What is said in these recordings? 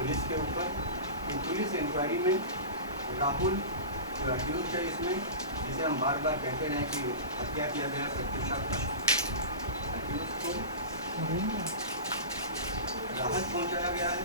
Police के ऊपर कि पुलिस इंक्वायरी में राहुल जो अक्यूज है इसमें, जिसे हम बार बार कहते रहे कि हत्या किया गया प्रत्युषा अक्यूज को राहत पहुंचाया गया है।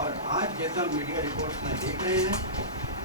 और आज जैसा मीडिया रिपोर्ट्स में देख रहे हैं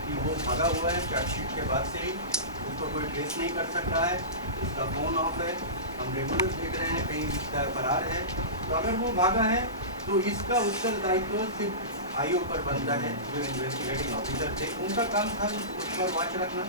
कि वो भागा हुआ है चार्जशीट के बाद से ही, उसको कोई ट्रेस नहीं कर सक रहा है, उसका फ़ोन ऑफ है, हम रेगुलर देख रहे हैं कहीं इसका फरार है। तो अगर वो भागा है तो इसका उत्तरदायित्व सिर्फ आईओ पर बनता है, जो इन्वेस्टिगेटिंग ऑफिसर थे, उनका काम था उस पर वॉच रखना।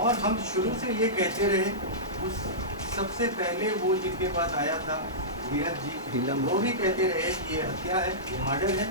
और हम शुरू से ये कहते रहे, उस सबसे पहले वो जिनके पास आया था वीरज जी, वो भी कहते रहे कि ये हत्या है, ये मर्डर है।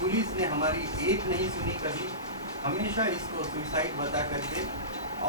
पुलिस ने हमारी एक नहीं सुनी कभी, हमेशा इसको सुसाइड बता करके,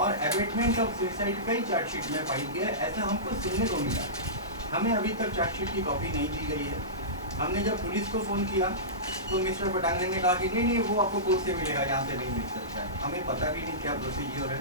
और एबेटमेंट ऑफ सुसाइड कई चार्जशीट में पाई गया, ऐसा हमको सुनने को मिला। हमें अभी तक चार्जशीट की कॉपी नहीं दी गई है। हमने जब पुलिस को फ़ोन किया तो मिस्टर पटांगने ने कहा कि नहीं वो आपको कोर्ट से मिलेगा, यहाँ से नहीं मिल सकता है। हमें पता भी नहीं क्या प्रोसीजर है,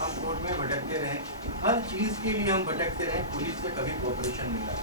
हम कोर्ट में भटकते रहे, हर चीज़ के लिए हम भटकते रहे, पुलिस से कभी कोऑपरेशन मिला।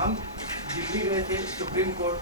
हम दिल्ली गए थे सुप्रीम कोर्ट,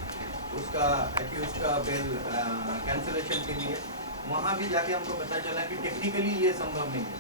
उसका एक्यूज का बेल कैंसिलेशन के लिए, वहाँ भी जाके हमको पता चला कि टेक्निकली ये संभव नहीं है,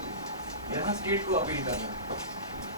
यहाँ स्टेट को अपील करना है,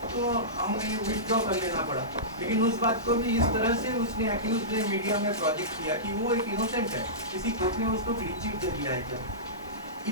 तो हमें विथड्रॉ कर लेना पड़ा। लेकिन उस बात को भी इस तरह से उसने एक्यूज ने मीडिया में प्रोजेक्ट किया कि वो एक इनोसेंट है, किसी कोर्ट ने उसको क्लीन चिट दे दिया है। क्या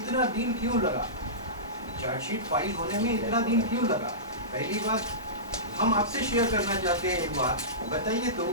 इतना दिन क्यों लगा, चार्जशीट फाइल होने में इतना दिन क्यों लगा? पहली बात हम आपसे शेयर करना चाहते हैं, एक बात बताइए तो,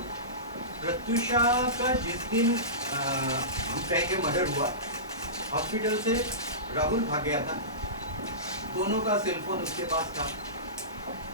प्रत्युषा का जिस दिन हम कह के मर्डर हुआ, हॉस्पिटल से राहुल भाग गया था, दोनों का सेलफोन उसके पास था।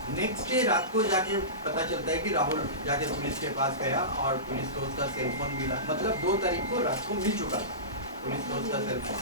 नेक्स्ट डे रात को जाके पता चलता है कि राहुल जाके पुलिस के पास गया और पुलिस को उसका सेलफोन मिला, मतलब 2 तारीख को रात को मिल चुका था पुलिस को उसका सेलफोन।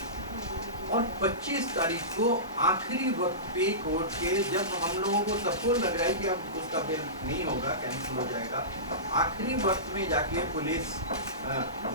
और 25 तारीख को आखिरी वक्त पे कोर्ट के, जब हम लोगों को सबको लग रहा है कि अब उसका बेल नहीं होगा, कैंसिल हो जाएगा, आखिरी वक्त में जाके पुलिस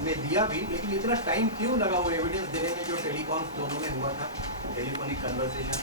ने दिया भी। लेकिन इतना टाइम क्यों लगा वो एविडेंस देने में, जो टेलीकॉन्स दोनों में हुआ था, टेलीफोनिक कन्वर्सेशन?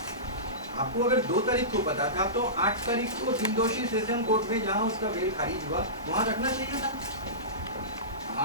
आपको अगर 2 तारीख को पता था तो 8 तारीख को निर्दोषी सेशन कोर्ट में जहां उसका बेल खारिज हुआ वहां रखना चाहिए था।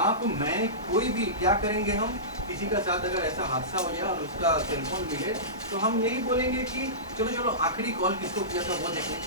आप मैं कोई भी क्या करेंगे, हम किसी का साथ अगर ऐसा हादसा हो जाए और उसका सेलफोन मिले तो हम यही बोलेंगे कि चलो आखिरी कॉल किसको किया था वो देखें,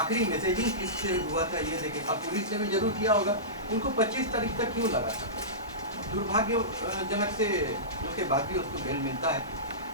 आखिरी मैसेजिंग किससे हुआ था ये देखें। अब पुलिस ने भी जरूर किया होगा, उनको 25 तारीख तक क्यों लगा था? दुर्भाग्यजनक से उसके बाद भी उसको बेल मिलता है।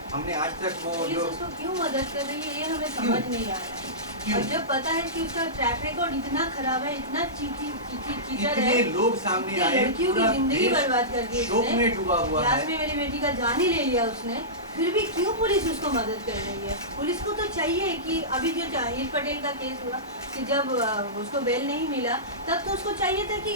हमने आज तक वो जो उसको क्यों मदद कर रही है ये हमें समझ नहीं आ रहा है। और जब पता है कि उसका ट्रैक रिकॉर्ड इतना खराब है, इतना चीटर है, लोग सामने आए, लड़कियों की जिंदगी बर्बाद करके शोक में डूबा हुआ है, में मेरी बेटी का जान ही ले लिया उसने, फिर भी क्यों पुलिस उसको मदद कर रही है? पुलिस को तो चाहिए कि अभी जो ईद पटेल का केस हुआ कि जब उसको बेल नहीं मिला, तब तो उसको चाहिए था कि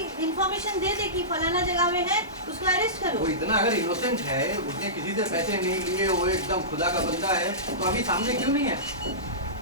इंफॉर्मेशन दे दे कि फलाना जगह में है, उसको अरेस्ट करो। वो इतना अगर इनोसेंट है, उसने किसी से पैसे नहीं लिए, वो एकदम खुदा का बंदा है, तो अभी सामने क्यों नहीं है?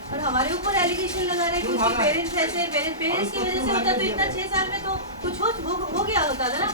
और हमारे ऊपर एलिगेशन लगा रहा है कि उसके पेरेंट्स ऐसे, पेरेंट्स की वजह से होता तो इतना 6 साल में तो कुछ हो गया होता था ना,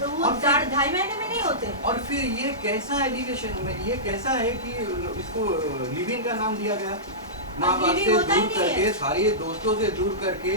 तो वो 2.5 महीने में नहीं होते। और फिर ये कैसा एलिगेशन में, ये कैसा है कि इसको लिव इन का नाम दिया गया, माँ बाप से दूर करके, सारे दोस्तों से दूर करके,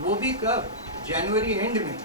वो भी कब जनवरी एंड में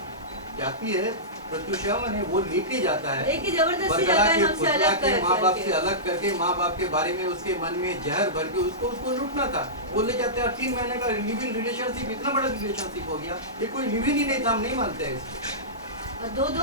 जाती है प्रत्युषा, मैंने वो लेके जाता है, जबरदस्ती जाता है हमसे अलग करके, माँ बाप से अलग करके, माँ बाप के बारे में उसके मन में जहर भर के उसको लूटना था, वो ले जाते हैं। 3 महीने का लिव इन रिलेशनशिप, इतना बड़ा रिलेशनशिप हो गया, ये कोई लिव इन ही नहीं था, हम नहीं मानते हैं।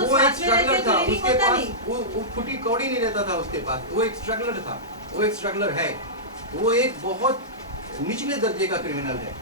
वो एक स्ट्रगलर था उसके पास, वो फुटी कौड़ी नहीं रहता था उसके पास, वो एक स्ट्रगलर था, वो एक स्ट्रगलर है, वो एक बहुत निचले दर्जे का क्रिमिनल है,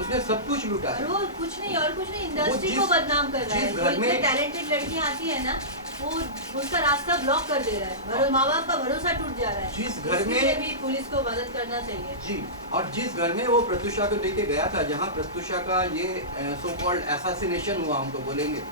उसने सब कुछ लूटा है। वो कुछ नहीं और कुछ नहीं, इंडस्ट्री को बदनाम कर रहा है। घर में टैलेंटेड लड़कियां आती है ना, वो उसका रास्ता ब्लॉक कर दे रहा है, माँ बाप का भरोसा टूट जा रहा है। जिस घर में भी पुलिस को मदद करना चाहिए जी, और जिस घर में वो प्रत्युषा को लेके गया था, जहाँ प्रत्युषा का ये सो कॉल्ड असैसिनेशन हुआ, हमको बोलेंगे,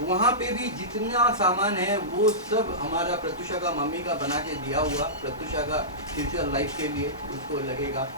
वहाँ पे भी जितना सामान है वो सब हमारा प्रत्युषा का मम्मी का बना के दिया हुआ, प्रत्युषा का फ्यूचर लाइफ के लिए उसको लगेगा।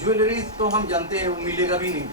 ज्वेलरी तो हम जानते हैं वो मिलेगा भी नहीं,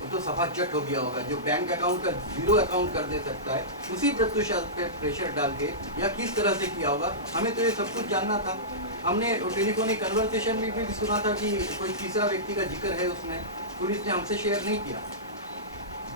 वो तो सफा चट हो गया होगा, जो बैंक अकाउंट का 0 अकाउंट कर दे सकता है, उसी प्रत्युषा पे प्रेशर डाल के या किस तरह से किया होगा, हमें तो ये सब कुछ जानना था। हमने टेलीफोनिक कन्वर्सेशन में भी सुना था कि कोई तीसरा व्यक्ति का जिक्र है उसमें, पुलिस ने हमसे शेयर नहीं किया।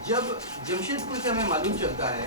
जब जमशेदपुर से हमें मालूम चलता है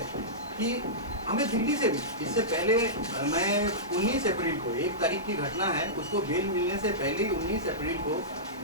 कि हमें दिल्ली से भी, इससे पहले मैं 19 अप्रैल को, 1 तारीख की घटना है, उसको बेल मिलने से पहले ही 19 अप्रैल को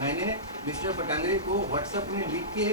मैंने मिस्टर पटांगरे को व्हाट्सएप में लिख के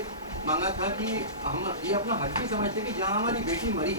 मांगा था कि हम ये अपना हक भी समझते कि जहाँ हमारी बेटी मरी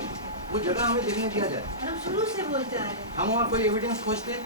वो जगह हमें देखने दिया जाए। हम शुरू से बोलते आ रहे हैं। हम वहाँ कोई एविडेंस खोजते,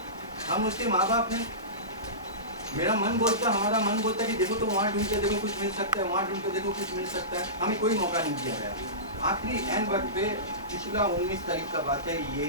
हम उसके माँ बाप हैं, मेरा मन बोलता, हमारा मन बोलता कि देखो तो वहाँ ढूंढ के देखो कुछ मिल सकता है, वहाँ ढूंढ के देखो कुछ मिल सकता है, हमें कोई मौका नहीं दिया गया। आखिरी एंड वक्त पे पिछला 19 तारीख का बात है, ये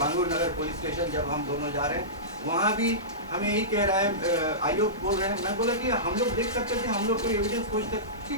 बांगुर नगर पुलिस स्टेशन जब हम दोनों जा रहे हैं, वहाँ भी हमें यही कह रहा है, आयोग बोल रहे हैं, मैं बोला कि हम लोग देख सकते थे, हम लोग कोई एविडेंस खोज सकते,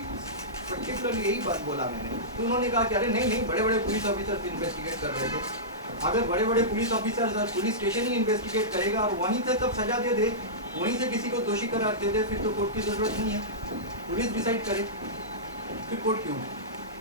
पर्टिकुलरली यही बात बोला मैंने। तो उन्होंने कहा कि अरे नहीं, बड़े बड़े पुलिस ऑफिसर्स इन्वेस्टिगेट कर रहे थे। अगर बड़े बड़े पुलिस ऑफिसर्स और पुलिस स्टेशन ही इन्वेस्टिगेट करेगा और वहीं से तब सजा दे दे, वहीं से किसी को दोषी करार दे दे, फिर तो कोर्ट की जरूरत नहीं है, पुलिस डिसाइड करे, फिर कोर्ट क्यों?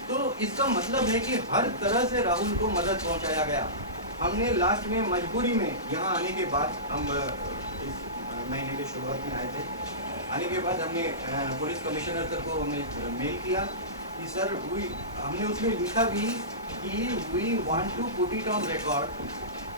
तो इसका मतलब है कि हर तरह से राहुल को मदद पहुंचाया गया। हमने लास्ट में मजबूरी में यहाँ आने के बाद, हम इस महीने के शुरुआत में आए थे, आने के बाद हमने पुलिस कमिश्नर सर को हमने मेल किया कि सर हमने उसमें लिखा भी कि we want to put it on record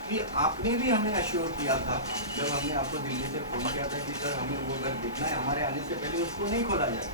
कि आपने भी हमें अश्योर किया था जब हमने आपको दिल्ली से फोन किया था कि सर हमें वो घर देखना है, हमारे आने से पहले उसको नहीं खोला जाए।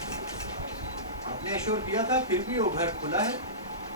आपने अश्योर किया था, फिर भी वो घर खुला है,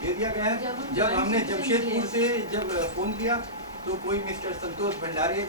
दे दिया गया है। जब हमने जमशेदपुर से जब फोन किया तो कोई मिस्टर संतोष भंडारे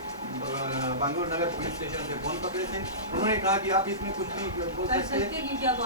बांगुर नगर पुलिस स्टेशन से फोन पकड़े थे, उन्होंने कहा कि आप इसमें कुछ नहीं बोल सकते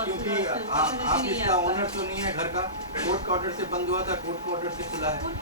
क्योंकि आप इसका ऑनर तो नहीं है घर का, कोर्ट का ऑर्डर से बंद हुआ था, कोर्ट का ऑर्डर से खुला है।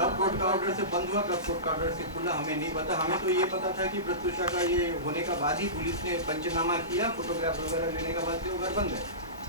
कब कोर्ट का ऑर्डर से बंद हुआ, कब कोर्ट का ऑर्डर से खुला, हमें नहीं पता। हमें तो ये पता था कि प्रत्युषा का ये होने का बाद ही पुलिस ने पंचनामा किया, फोटोग्राफ वगैरह लेने का बाद से वो घर बंद है,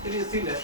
चलिए सील है।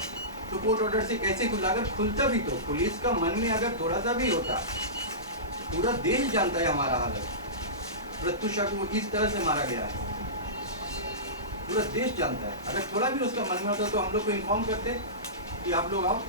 तो कोर्ट ऑर्डर से कैसे खुला? अगर खुलता भी तो पुलिस का मन में अगर थोड़ा सा भी होता, पूरा देश जानता है हमारा हालत, प्रत्युषा को इस तरह से मारा गया है, पूरा देश जानता है। अगर थोड़ा भी उसका मन में होता तो हम लोग को इन्फॉर्म करते कि आप लोग आओ,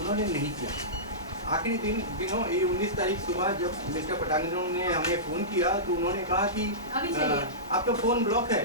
उन्होंने नहीं किया। आखिरी दिनों ये 19 तारीख सुबह जब मिस्टर पटांगरे ने हमें फ़ोन किया तो उन्होंने कहा कि आपका फ़ोन ब्लॉक है,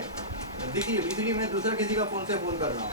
देखिए इसलिए मैं दूसरा किसी का फ़ोन से फ़ोन कर रहा हूँ।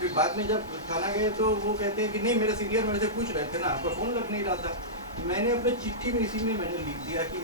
फिर बाद में जब थाना गए तो वो कहते हैं कि नहीं, मेरे सीनियर मेरे से पूछ रहे थे ना, आपका फ़ोन लग नहीं रहा था। मैंने अपने चिट्ठी में इसी में मैंने लिख दिया कि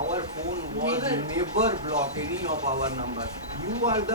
our phone was never block any of our number, you are the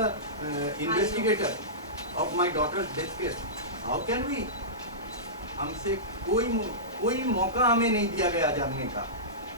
investigator of my daughter's death case, how can we? हमसे कोई मौका हमें नहीं दिया गया जानने का।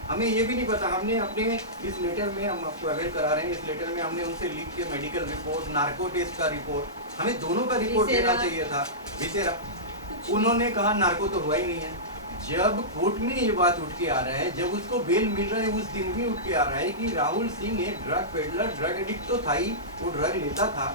हमें ये भी नहीं पता, हमने अपने इस लेटर में, हम आपको अवेल करा रहे हैं, इस लेटर में हमने उनसे लिख के मेडिकल रिपोर्ट, नार्को टेस्ट का रिपोर्ट, हमें दोनों का रिपोर्ट देना चाहिए था, विसेरा। उन्होंने कहा नार्को तो हुआ ही नहीं है। जब कोर्ट में ये बात उठ के आ रहा है, जब उसको बेल मिल रहा है, उस दिन भी उठ के आ रहा है कि राहुल सिंह एक ड्रग पेडलर, ड्रग एडिक्ट तो था ही, वो ड्रग लेता था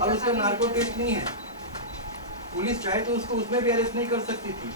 और उसका नार्को टेस्ट नहीं है। पुलिस चाहे तो उसको उसमें भी अरेस्ट नहीं कर सकती थी।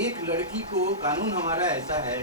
एक लड़की को, कानून हमारा ऐसा है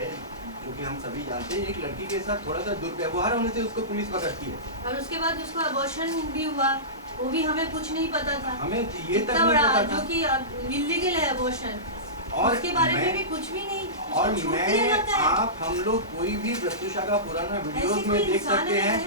जो कि हम सभी जानते हैं, एक लड़की के साथ थोड़ा सा दुर्व्यवहार होने से उसको पुलिस पकड़ती है। और उसके बाद उसको अबॉर्शन भी हुआ, वो भी हमें कुछ नहीं पता था, हमें ये तक नहीं पता था जो कि इल्लीगल है अबॉर्शन, और उसके बारे में भी कुछ भी नहीं। और आप हम लोग कोई भी प्रत्युषा का पुराना वीडियोस में देख सकते हैं,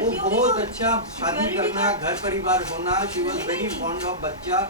वो बहुत अच्छा शादी करना, घर परिवार होना, she was very fond of बच्चा।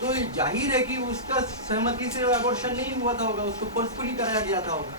तो जाहिर है कि उसका सहमति से अबॉर्शन नहीं हुआ था होगा, उसको फोर्सफुली कराया गया था होगा,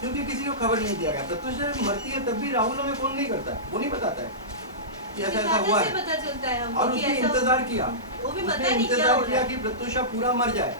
क्योंकि किसी को खबर नहीं दिया गया। प्रत्युषा मरती है तब भी राहुल हमें फोन नहीं करता, वो नहीं बताता है कि ऐसा ऐसा हुआ है, और उसने इंतजार किया, उसने इंतजार किया कि प्रत्युषा पूरा मर जाए,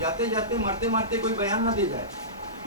जाते जाते मरते मरते कोई बयान ना दे जाए,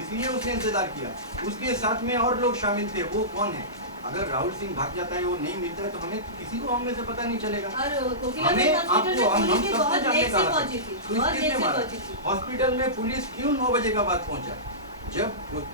इसलिए उसने इंतजार किया। उसके साथ में और लोग शामिल थे, वो कौन है? अगर राहुल सिंह भाग जाता है, वो नहीं मिलता है, तो हमें किसी को हमने से पता नहीं चलेगा। हमें आपको हम सबको जानने का हॉस्पिटल में पुलिस क्यों 9 बजे का बाद पहुंचा? जब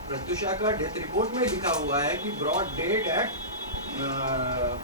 प्रत्युषा का डेथ रिपोर्ट में लिखा हुआ है कि ब्रॉड डेड एट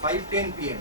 5:10 PM,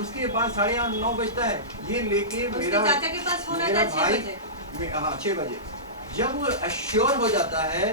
उसके बाद 8:30-9 बजता है, ये लेके मेरा चाचा के पास फोन आता है 6 बजे। हाँ 6 बजे, जब वो एश्योर हो जाता है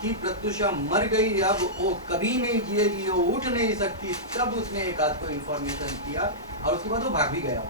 कि प्रत्युषा मर गई, अब वो कभी नहीं जिएगी, वो उठ नहीं सकती, तब उसने एक आध को इन्फॉर्मेशन किया और उसके बाद वो भाग भी गया।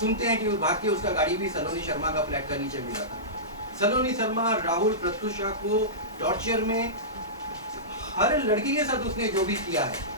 सुनते हैं कि वो भाग के उसका गाड़ी भी सलोनी शर्मा का फ्लैट का नीचे मिला था। सलोनी शर्मा, राहुल, प्रत्युषा को टॉर्चर में, हर लड़की के साथ उसने जो भी किया है,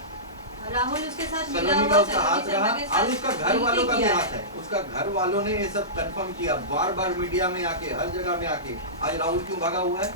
राहुल उसके साथ मिला सलोनी हुआ का उसका सलोनी हाथ शर्मा रहा के और साथ उसका घर मिलके वालों का भी किया हाथ है। उसका घर वालों ने ये सब कंफर्म किया, बार बार मीडिया में आके, हर जगह में आके। आज राहुल क्यों भागा हुआ है?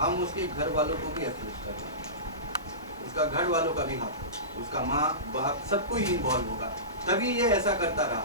हम उसके घर वालों को भी अक्यूज कर रहे हैं, उसका घर वालों का भी हाथ, उसका माँ बाप सबको ही इन्वॉल्व होगा, तभी ये ऐसा करता रहा।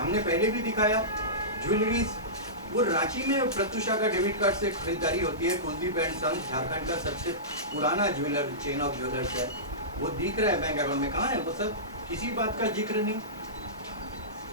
हमने पहले भी दिखाया ज्वेलरीज, वो रांची में प्रत्युषा का डेबिट कार्ड से खरीदारी होती है। कुलदीप एंड सन्स झारखंड का सबसे पुराना ज्वेलर चेन ऑफ ज्वेलर्स है, वो दिख रहा है बैंक अकाउंट में। कहाँ है वो सब? किसी बात का जिक्र नहीं।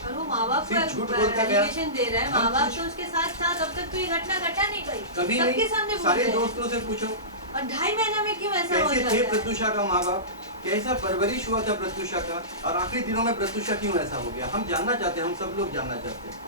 और वो माँ बाप सिर्फ झूठ बोलता गया। एलिगेशन दे रहा है, हम माँ बाप कुछ- तो उसके साथ साथ अब तक तो ये घटना घटा नहीं गई, कभी सबके नहीं। सामने बोल सारे रहे हैं। दोस्तों से पूछो और 2.5 महीना में क्यों ऐसा हो कैसे जाता थे है? प्रत्युषा का माँ बाप, कैसा परवरिश हुआ था प्रत्युषा का, और आखिरी दिनों में प्रत्युषा क्यों ऐसा हो गया। हम जानना चाहते हैं, हम सब लोग जानना चाहते हैं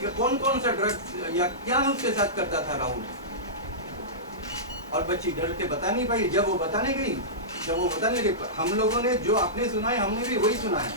कि कौन कौन सा ड्रग्स या क्या उसके साथ करता था राहुल। और बच्ची डर के बता नहीं पाई। जब वो बताने गई, हम लोगों ने जो आपने सुना है, हमने भी वही सुना है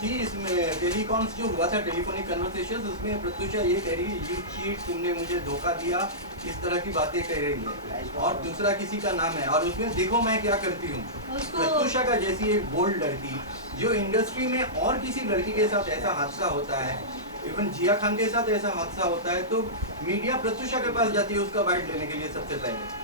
कि इसमें टेलीकॉन्स जो हुआ था, टेलीफोनिक कन्वर्सेशन, उसमें प्रत्युषा ये कह रही है, यू चीट, तुमने मुझे धोखा दिया, इस तरह की बातें कह रही है, और दूसरा किसी का नाम है। और उसमें देखो मैं क्या करती हूँ। प्रत्युषा का जैसी एक बोल्ड लड़की, जो इंडस्ट्री में और किसी लड़की के साथ ऐसा हादसा होता है, इवन जिया खान के साथ ऐसा हादसा होता है, तो मीडिया प्रत्युषा के पास जाती है उसका बाइट लेने के लिए सबसे पहले,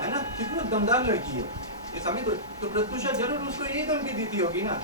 है ना, क्योंकि वो दमदार लड़की है। ये साबित तो प्रत्युषा जरूर उसको ये धमकी दी थी होगी ना।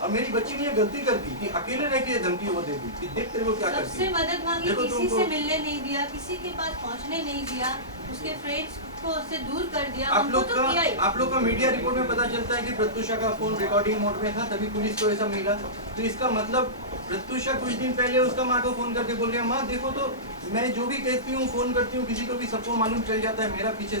और मेरी बच्ची ने ये गलती कर दी कि अकेले रह के धमकी वो दे दी कि देख तेरे को क्या करती सबसे है। मदद मांगी, देखो किसी तुमको- से मिलने नहीं दिया, किसी के पास पहुंचने नहीं दिया, उसके फ्रेंड्स को उससे दूर कर दिया। आप हमको लोग तो किया ही। का आप लोग का मीडिया रिपोर्ट में पता चलता है कि प्रत्युषा का फोन रिकॉर्डिंग मोड में था, तभी पुलिस को ऐसा मिला। तो इसका मतलब प्रत्युषा कुछ दिन पहले उसका माँ को फोन करके बोल रही है, माँ देखो तो मैं जो भी कहती हूँ, फोन करती हूँ किसी को भी, सबको मालूम चल जाता है मेरा पीछे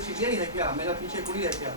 सीबीआई है क्या, मेरा पीछे कुड़ी है क्या।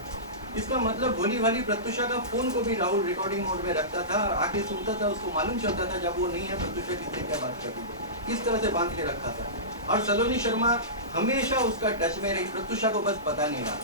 इसका मतलब भोली भाली प्रत्युषा का फोन को भी राहुल रिकॉर्डिंग मोड में रखता था, आके सुनता था, उसको मालूम चलता था जब वो नहीं है प्रत्युषा किससे क्या बात करती है, किस तरह से बांध के रखा था। और सलोनी शर्मा हमेशा उसका टच में रही, प्रत्युषा को बस पता नहीं रहा।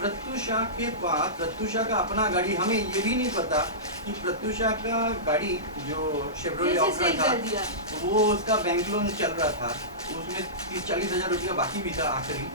प्रत्युषा के पास, प्रत्युषा का अपना गाड़ी, हमें ये भी नहीं पता कि प्रत्युषा का गाड़ी जो शेवरोलेट कैसे ऑप्ट्रा सेल था, कर दिया? वो उसका बैंक लोन चल रहा था, उसमें 30-40 हजार रुपया बाकी भी था आखिरी,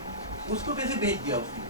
उसको कैसे बेच दिया उसने,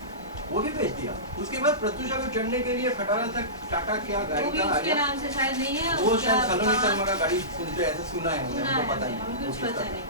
वो भी बेच दिया। उसके बाद प्रत्युषा को चढ़ने के लिए खटारा तक टाटा क्या वो गाड़ी भी का उसके आया, नाम से शायद नहीं है, वो उसका शायद सलोनी कहाँ- शर्मा का गाड़ी सुनते ऐसे सुना है, सुना हमको है, पता नहीं हमको वो कुछ किसका पता था। नहीं।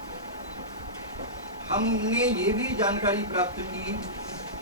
हमने ये भी जानकारी प्राप्त की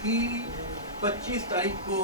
कि 25 तारीख को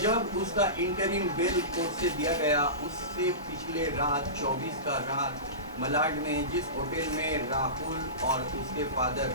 जब उसका इंटरिम बेल कोर्ट से दिया गया, उससे पिछले रात 24 का रात मलाड में जिस होटल में राहुल और उसके फादर,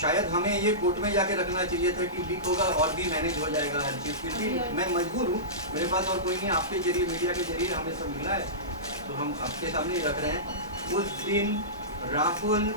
शायद हमें ये कोर्ट में जाके रखना चाहिए था कि लीक होगा और भी मैनेज हो जाएगा हर चीज़, फिर भी मैं मजबूर हूँ, मेरे पास और कोई नहीं, आपके जरिए, मीडिया के जरिए हमें सब मिला है, तो हम आपके सामने ही रख रहे हैं। उस दिन राहुल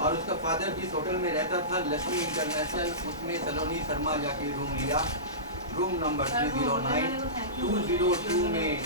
और उसका फादर जिस होटल में रहता था, लक्ष्मी इंटरनेशनल, उसमें सलोनी शर्मा जाके रूम लिया, रूम नंबर 309 202 में।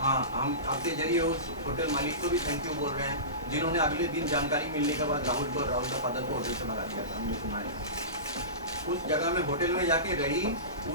हाँ, हम आपके जरिए उस होटल मालिक को भी थैंक यू बोल रहे हैं, जिन्होंने अगले दिन जानकारी मिलने के बाद राहुल को और राहुल का फादर को होटल से भगा दिया था, हमने सुना है। उस जगह में होटल में जाके रही,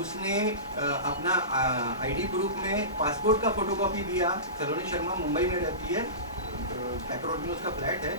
उसने अपना आईडी प्रूफ में पासपोर्ट का फोटोकॉपी दिया। सलोनी शर्मा मुंबई में रहती है, पैक रोड में उसका फ्लैट है,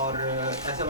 और ऐसा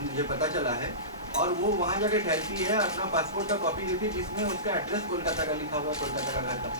मुझे पता चला है। और वो वहाँ जाके ठहरती है, अपना पासपोर्ट का कॉपी देती है जिसमें उसका एड्रेस कोलकाता का लिखा हुआ, कोलकाता का घर था।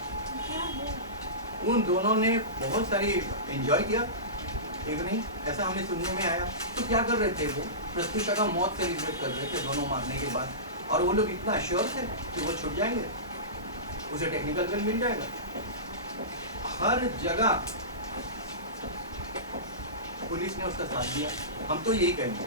उन दोनों ने बहुत सारी एंजॉय किया इवनिंग, ऐसा हमें सुनने में आया। तो क्या कर रहे थे वो? प्रत्युषा का मौत सेलिब्रेट कर रहे थे दोनों मारने के बाद, और वो लोग इतना श्योर थे कि वो छूट जाएंगे, उसे टेक्निकल बेल मिल जाएगा। हर जगह पुलिस ने उसका साथ दिया, हम तो यही कहेंगे,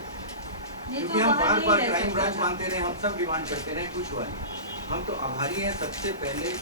क्योंकि हम बार बार क्राइम ब्रांच मांगते रहे, हम सब डिमांड करते रहे, कुछ हुआ नहीं। हम तो आभारी हैं सबसे पहले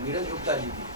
नीरज गुप्ता जी की,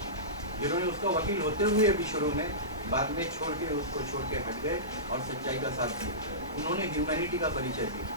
जिन्होंने उसका वकील होते हुए भी शुरू में, बाद में छोड़ के हट गए और सच्चाई का साथ दिया। उन्होंने ह्यूमैनिटी का परिचय दिया,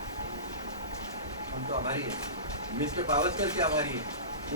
हम तो आभारी हैं। मिस्टर पावस्कर के आभारी हैं,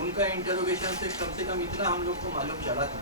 उनका इंटरोगेशन से कम इतना हम लोग को मालूम चला था।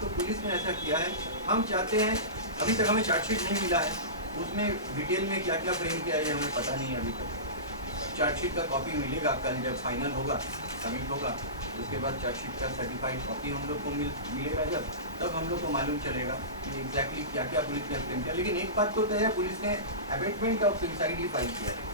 तो पुलिस ने ऐसा किया है। हम चाहते हैं, अभी तक हमें चार्जशीट नहीं मिला है, उसमें डिटेल में क्या क्या फ्रेम किया है हमें पता नहीं है अभी तक। चार्जशीट का कॉपी मिलेगा कल, जब फाइनल होगा, सबमिट होगा, उसके बाद चार्जशीट का सर्टिफाइड कॉपी हम लोग को मिलेगा जब, तब हम लोग को मालूम चलेगा कि एग्जैक्टली क्या क्या पुलिस ने फ्रेम किया। लेकिन एक बात तो तय है, पुलिस ने अबेटमेंट ऑफ सुसाइड फाइल किया है।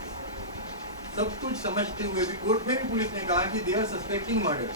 सब कुछ समझते हुए भी कोर्ट में भी पुलिस ने कहा कि दे आर सस्पेक्टिंग मर्डर।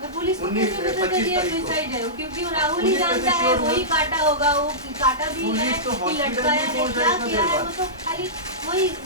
तो पुलिस को 19 कैसे पता चल 25 गया तारीख को। सुसाइड है? क्योंकि वो राहुल ही पुलिस जानता कैसे है, sure वही हो? काटा होगा, वो काटा भी है पुलिस तो कि हॉस्पिटल लटकाया में है, पहुंचा क्या इतना किया देर है, बाद। वो तो खाली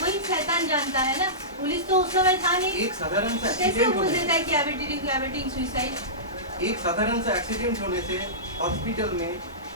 वही शैतान जानता है ना। पुलिस तो उस समय था नहीं, एक साधारण सा कैसे एक्सीडेंट बोल होने देता है कि एबेटिंग सुसाइड? एक साधारण सा एक्सीडेंट होने से हॉस्पिटल में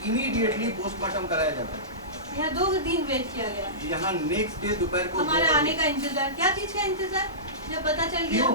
इमीडिएटली पोस्टमार्टम कराया जाता है। यहाँ 2 दिन वेट किया गया, यहाँ नेक्स्ट डे दोपहर को हमारे 2 बजे। आने का इंतजार, क्या चीज का इंतजार? जब पता चल गया क्यों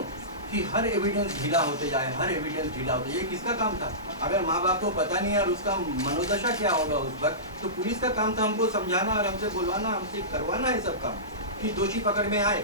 कि हर एविडेंस ढीला होते जाए, हर एविडेंस ढीला होते, ये किसका काम था? अगर माँ बाप को पता नहीं है और उसका मनोदशा क्या होगा उस वक्त, तो पुलिस का काम था हमको समझाना और हमसे बुलवाना, हमसे करवाना है सब काम कि दोषी पकड़ में आए।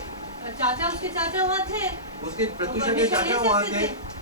चाचा, उसके चाचा वहाँ थे, उसके प्रत्युषा के परमिशन ले चाचा वहाँ सकते थे,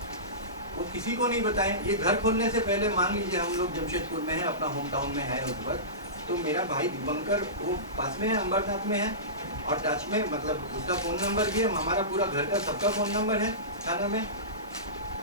वो किसी को नहीं बताएं। ये घर खोलने से पहले मान लीजिए हम लोग जमशेदपुर में है, अपना होम टाउन में है उस वक्त, तो मेरा भाई दिवंकर वो पास में है, अंबरनाथ में है और टच में, मतलब उसका फ़ोन नंबर भी है, हमारा पूरा घर का सबका फ़ोन नंबर है थाना में।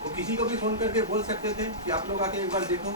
वो किसी को भी फ़ोन करके बोल सकते थे कि आप लोग आके एक बार देखो।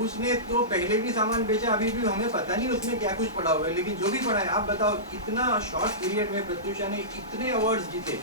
उसने तो पहले भी सामान बेचा, अभी भी हमें पता नहीं उसमें क्या कुछ पड़ा हुआ है, लेकिन जो भी पड़ा है आप बताओ, इतना शॉर्ट पीरियड में प्रत्युषा ने इतने अवार्ड्स जीते,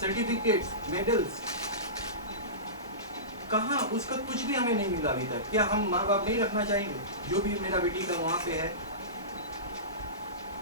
सर्टिफिकेट्स, मेडल्स, कहाँ उसका कुछ भी हमें नहीं मिला अभी तक। क्या हम माँ बाप नहीं रखना चाहेंगे? जो भी मेरा बेटी का वहाँ पे है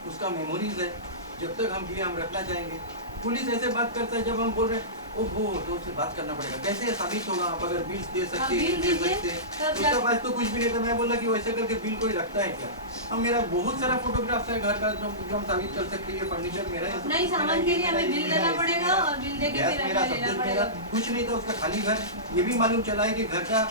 उसका मेमोरीज है, जब तक हम जिए हम रखना चाहेंगे। पुलिस ऐसे बात करता है जब हम बोल रहे हैं ओहो तो उससे बात करना पड़ेगा, कैसे साबित होगा? आप अगर बिल दे सकते हैं, बिल दे दीजिए, सकते हैं, तब उसका पास तो कुछ भी नहीं था। मैं बोला कि वैसे करके बिल कोई रखता है क्या? अब मेरा बहुत सारा फोटोग्राफ्स है घर का जो हम साबित कर सकते हैं, फर्नीचर मेरा है, नहीं, सामान के लिए हमें बिल देना पड़ेगा और बिल दे के गैस फिर मेरा, हमें सब लेना कुछ पड़ेगा। मेरा, कुछ नहीं था उसका, खाली घर। ये भी मालूम चला है कि घर का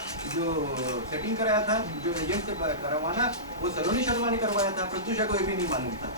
जो सेटिंग कराया था, जो एजेंट से करवाना, वो सलोनी शर्मा ने करवाया था। प्रत्युषा को ये भी नहीं मालूम था।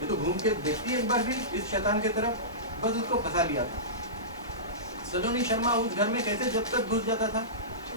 ये तो घूम के देखती है एक बार भी इस शैतान की तरफ, बस उसको फंसा लिया था। सलोनी शर्मा उस घर में कैसे जब तक घुस जाता था?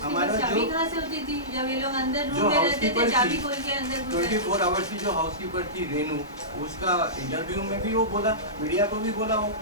हमारा चाबी जो कहाँ से होती थी जब ये लोग अंदर जो रूम में रहते थे? हाउसकीपर चाबी थी, खोल के अंदर घुस 24 आवर्स की जो हाउसकीपर थी रेनू, उसका इंटरव्यू में भी वो बोला, मीडिया को भी बोला वो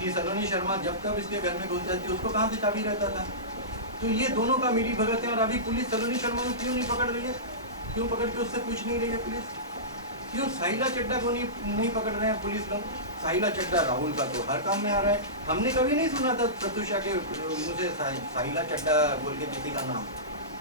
कि सलोनी शर्मा जब तक इसके घर में घुस जाती उसको कहाँ से चाबी रहता था। तो ये दोनों का मिली भगत है। और अभी पुलिस सलोनी शर्मा को क्यों नहीं पकड़ रही है? क्यों पकड़ के उससे पूछ नहीं रही है पुलिस? क्यों साहिला चड्डा को नहीं पकड़ रहे हैं पुलिस लोग? साहिला चड्डा राहुल का तो हर काम में आ रहा है। हमने कभी नहीं सुना था प्रत्युषा के मुझे साहिला चड्डा बोल के किसी का नाम।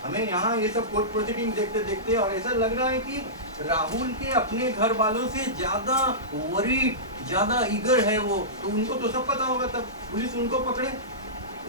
हमें यहाँ ये सब कोर्ट प्रोसीडिंग देखते देखते और ऐसा लग रहा है कि राहुल के अपने घर वालों से ज्यादा वरीड, ज्यादा ईगर है वो। तो उनको तो सब पता होगा, तब पुलिस उनको पकड़े,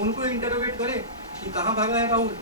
उनको इंटरोगेट करे कि कहाँ भागा है राहुल।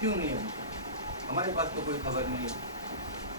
क्यों नहीं है? हमारे पास तो कोई खबर नहीं है।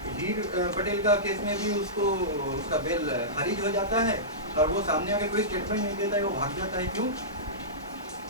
हीर पटेल का केस में भी उसका बेल खारिज हो जाता है और वो सामने आके कोई स्टेटमेंट नहीं देता है, वो भाग जाता है। क्यों?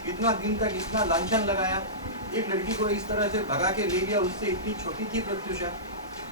इतना दिन तक इतना लांछन लगाया, एक लड़की को इस तरह से भगा के ले गया, उससे इतनी छोटी थी प्रत्युषा,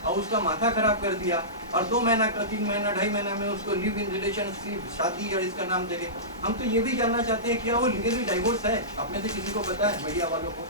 और उसका माथा खराब कर दिया। और 2 महीना का 3 महीना 2.5 महीना में उसको लिव इन रिलेशनशिप, शादी और इसका नाम देके। हम तो ये भी जानना चाहते हैं क्या वो लीगली डाइवोर्स है? अपने से किसी को पता है? मीडिया वालों को?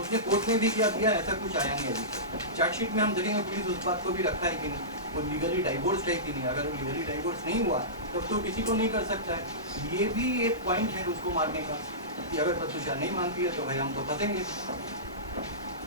उसने कोर्ट में भी क्या दिया? ऐसा कुछ आया नहीं अभी। चार्जशीट में हम देखेंगे पुलिस उस बात को भी रखता है कि नहीं, वो लीगली डाइवोर्स है कि नहीं। अगर वो लीगली डाइवोर्स नहीं हुआ तब तो किसी को नहीं कर सकता है। ये भी एक पॉइंट है उसको मारने का कि अगर प्रत्युषा नहीं मानती है तो भाई हम तो फंसेंगे।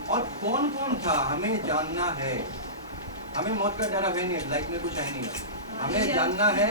और कौन कौन था हमें जानना है। हमें मौत का डर है नहीं, लाइफ में कुछ है नहीं। हमें जानना है,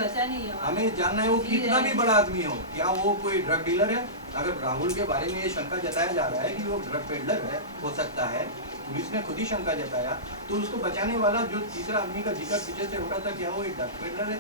हमें जानना है वो कितना भी बड़ा आदमी हो, क्या वो कोई ड्रग डीलर है? अगर राहुल के बारे में ये शंका जताया जा रहा है कि वो ड्रग पेडलर है, हो सकता है, पुलिस ने खुद ही शंका जताया, तो उसको बचाने वाला जो तीसरा आदमी का जिक्र पीछे से हो रहा था, क्या वो एक ड्रग पेडलर है?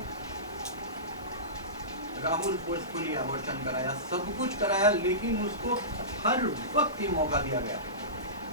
राहुल फोर्सफुली अबॉर्शन कराया, सब कुछ कराया, लेकिन उसको हर वक्त ये मौका दिया गया,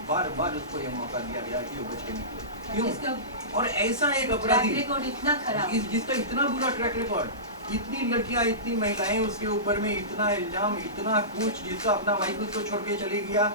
बार बार उसको ये मौका दिया गया कि वो बच के निकले। क्यों? और ऐसा एक अपराधी इतना खराब, जिसका इतना बुरा ट्रैक रिकॉर्ड, इतनी लड़कियां, इतनी महिलाएं उसके ऊपर में, इतना इल्जाम, इतना कुछ, जिसका अपना वाइफ उसको छोड़ के चली गया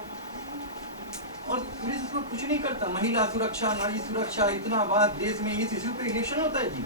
और पुलिस उसको कुछ नहीं करता। महिला सुरक्षा, नारी सुरक्षा, इतना बात देश में इस इश्यू पे इलेक्शन होता है जी,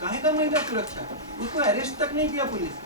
काहे का महिला सुरक्षा? उसको अरेस्ट तक नहीं किया पुलिस,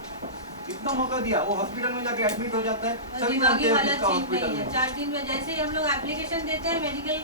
इतना मौका दिया, वो हॉस्पिटल में जाके एडमिट हो जाता है। सभी जानते हैं उसका हॉस्पिटल में 4 दिन में जैसे ही हम लोग एप्लीकेशन देते हैं मेडिकल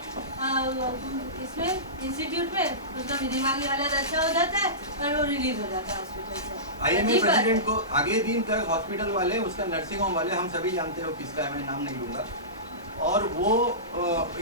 इसमें इंस्टीट्यूट में, उसका दिमागी हालत अच्छा हो जाता है और वो रिलीज हो जाता है हॉस्पिटल से। आईएमए प्रेसिडेंट को आगे दिन तक हॉस्पिटल वाले, उसका नर्सिंग होम वाले, हम सभी जानते हो किसका है, मैं नाम नहीं लूंगा, और वो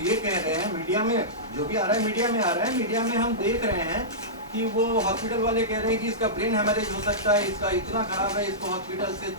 ये कह रहे हैं मीडिया में, जो भी आ रहा है मीडिया में आ रहा है, मीडिया में हम देख रहे हैं कि वो हॉस्पिटल वाले कह रहे हैं कि इसका ब्रेन हेमरेज हो सकता है, इसका इतना खराब है, इसको हॉस्पिटल से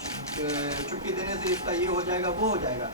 छुट्टी देने से इसका ये हो जाएगा वो हो जाएगा।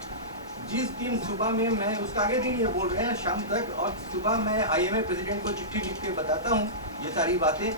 जिस दिन सुबह में मैं उसका आगे दिन ये बोल रहे हैं शाम तक, और सुबह मैं IMA प्रेसिडेंट को चिट्ठी लिख के बताता हूँ ये सारी बातें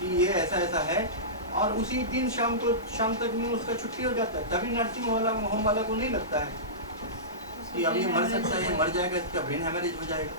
कि ये ऐसा ऐसा है, और उसी दिन शाम तक में उसका छुट्टी हो जाता है। तभी नर्सिंग होम वाला को नहीं लगता है कि अब ये मर सकता है, ये मर जाएगा, इसका ब्रेन हेमरेज हो जाएगा।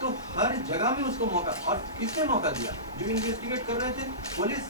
तो हर जगह में उसको मौका, और किसने मौका दिया? जो इन्वेस्टिगेट कर रहे थे पुलिस।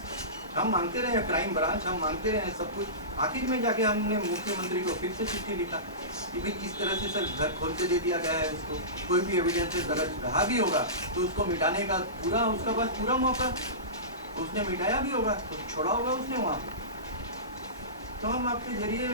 हम मांगते रहे क्राइम ब्रांच, हम मांगते रहे सब कुछ। आखिर में जाके हमने मुख्यमंत्री को फिर से चिट्ठी लिखा कि भाई किस तरह से सर घर खोल के दे दिया गया है उसको, कोई भी एविडेंसेस अगर रहा भी होगा तो उसको मिटाने का पूरा उसका पास पूरा मौका, उसने मिटाया भी होगा तो छोड़ा होगा उसने वहाँ पे। तो हम आपके जरिए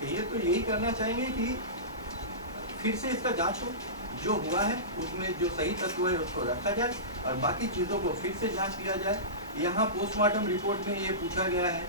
कहिए तो यही करना चाहेंगे कि फिर से इसका जांच हो, जो हुआ है उसमें जो सही तत्व है उसको रखा जाए, और बाकी चीज़ों को फिर से जांच किया जाए। यहाँ पोस्टमार्टम रिपोर्ट में ये पूछा गया है,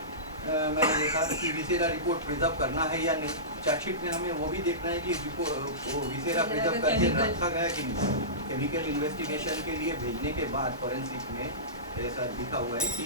मैंने देखा कि विसेरा रिपोर्ट प्रिजर्व करना है या नहीं। चार्जशीट में हमें वो भी देखना है कि वो विसेरा प्रिजर्व करके रखा गया कि नहीं। केमिकल इन्वेस्टिगेशन के लिए भेजने के बाद फॉरेंसिक में ऐसा लिखा हुआ है कि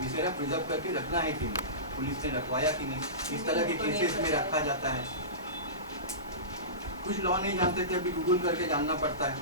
विसेरा प्रिजर्व करके रखना है कि नहीं, पुलिस ने रखवाया कि नहीं। इस तरह के केसेस में रखा जाता है। कुछ लॉ नहीं जानते थे, अभी गूगल करके जानना पड़ता है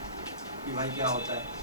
कि भाई क्या होता है,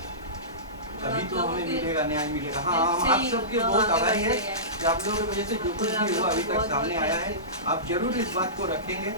तभी तो हमें मिलेगा, न्याय मिलेगा। हाँ, हम आप सबके बहुत आभारी है कि आप लोगों की वजह से जो कुछ भी हुआ अभी तक सामने आया है। आप जरूर इस बात को रखेंगे।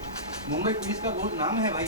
मुंबई पुलिस का बहुत नाम है भाई,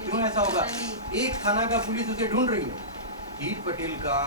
क्यों ऐसा होगा? एक थाना का पुलिस उसे ढूंढ रही है। हीर पटेल का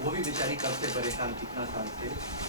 वो भी बेचारी कब से परेशान, कितना साल से,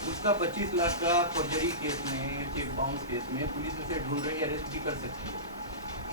उसका 25 लाख का फॉर्जरी केस में, चेक बाउंस केस में पुलिस उसे ढूंढ रही है, अरेस्ट भी कर सकती है।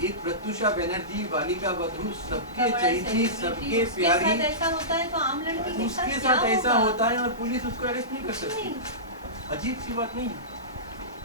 एक प्रत्युषा बनर्जी बालिका वधू, सबके चहेती, सबके प्यारी, ऐसा होता है तो आम लड़की उसके साथ ऐसा होता है और पुलिस उसको अरेस्ट नहीं कर सकती। अजीब सी बात नहीं,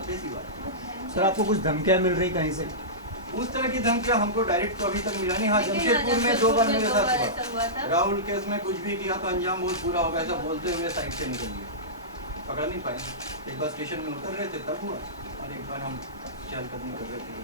ऐसी बात। सर आपको कुछ धमकियां मिल रही कहीं से? उस तरह की धमकियां हमको डायरेक्ट तो अभी तक मिला नहीं। हाँ, जमशेदपुर में 2 बार मेरे साथ हुआ। राहुल केस में कुछ भी किया तो अंजाम बहुत बुरा होगा, ऐसा बोलते हुए साइड से निकल गए, पकड़ नहीं पाए। एक बार स्टेशन में उतर रहे थे तब हुआ, और एक बार हम चहलकदमी कर रहे थे।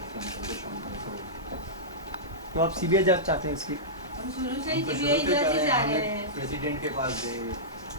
तो आप CBI जांच चाहते हैं इसकी? हम शुरू से ही CBI जांच ही चाह रहे हैं। प्रेसिडेंट के पास गए,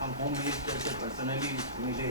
हम होम मिनिस्टर से पर्सनली मिले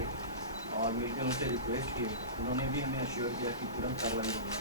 और मिलकर उनसे रिक्वेस्ट किए। उन्होंने भी हमें अश्योर किया कि तुरंत कार्रवाई होगा।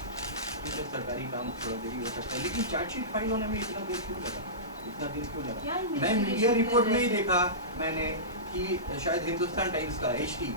ठीक है, सरकारी काम थोड़ा देरी हो सकता है, लेकिन चार्जशीट फाइल होने में इतना देर क्यों लगा, इतना दिन क्यों लगा? मैं मीडिया रिपोर्ट में ही देखा मैंने कि शायद हिंदुस्तान टाइम्स का HT,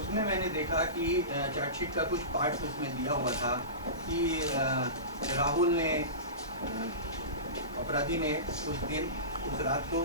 उसमें मैंने देखा कि चार्जशीट का कुछ पार्ट्स उसमें दिया हुआ था कि राहुल ने, अपराधी ने उस दिन, उस रात को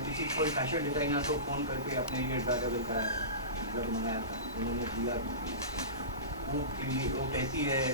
किसी कोई फैशन डिज़ाइनर को फ़ोन करके अपने लिए ड्रग कराया, ड्रग मंगाया था। उन्होंने दिया, वो कहती है,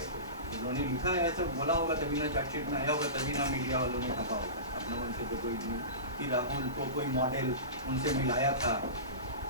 उन्होंने लिखा है, ऐसा बोला होगा तभी ना चार्जशीट में आया होगा, तभी ना मीडिया वालों ने छापा होगा। अपने मन से तो कोई नहीं कि राहुल को कोई मॉडल उनसे मिलाया था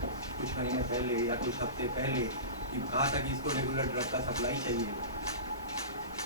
कुछ महीने पहले या कुछ हफ्ते पहले, कि कहा था कि इसको रेगुलर ड्रग का सप्लाई चाहिए।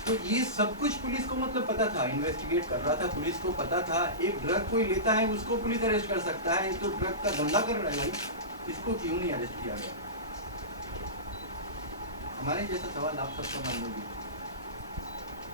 तो ये सब कुछ पुलिस को मतलब पता था, इन्वेस्टिगेट कर रहा था, पुलिस को पता था। एक ड्रग कोई लेता है उसको पुलिस अरेस्ट कर सकता है, तो ड्रग का धंधा कर रहा है भाई, इसको क्यों नहीं अरेस्ट किया गया? हमारे जैसा सवाल आप सबको मालूम भी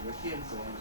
रखिए सवाल।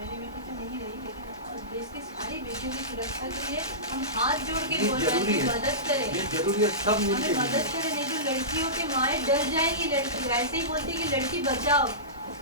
मेरी बेटी तो नहीं रही, लेकिन देश के सारी बेटियों की सुरक्षा के लिए हम हाथ जोड़ के बोल रहे हैं कि मदद करें। ये जरूरी है, सब मिलके मदद करें, नहीं तो लड़कियों के माएँ डर जाएंगी। लड़की ऐसे ही बोलती कि लड़की बचाओ,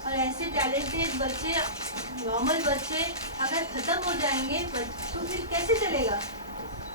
और ऐसे टैलेंटेड बच्चे, नॉर्मल बच्चे अगर खत्म हो जाएंगे तो फिर कैसे चलेगा?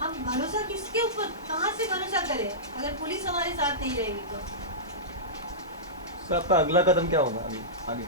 हम भरोसा किसके ऊपर, कहाँ से भरोसा करें अगर पुलिस हमारे साथ नहीं रहेगी तो? सर आपका अगला कदम क्या होगा आगे?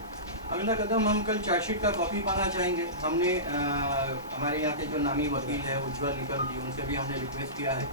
अगला कदम हम कल चार्जशीट का कॉपी पाना चाहेंगे। हमने हमारे यहाँ के जो नामी वकील है उज्ज्वल निकम जी, उनसे भी हमने रिक्वेस्ट किया है,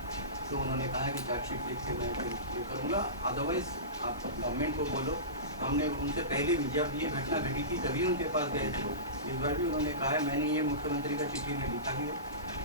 तो उन्होंने कहा है कि चार्जशीट लिख के मैं फिर करूँगा। अदरवाइज आप गवर्नमेंट को बोलो। हमने उनसे पहले भी जब ये घटना घटी थी तभी उनके पास गए थे, इस बार भी उन्होंने कहा है, मैंने ये मुख्यमंत्री का चिट्ठी में लिखा भी है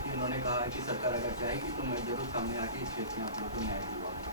कि उन्होंने कहा है कि सरकार अगर चाहेगी तो मैं जरूर सामने आके इस केस में आप लोगों को न्याय दिलवाऊंगा।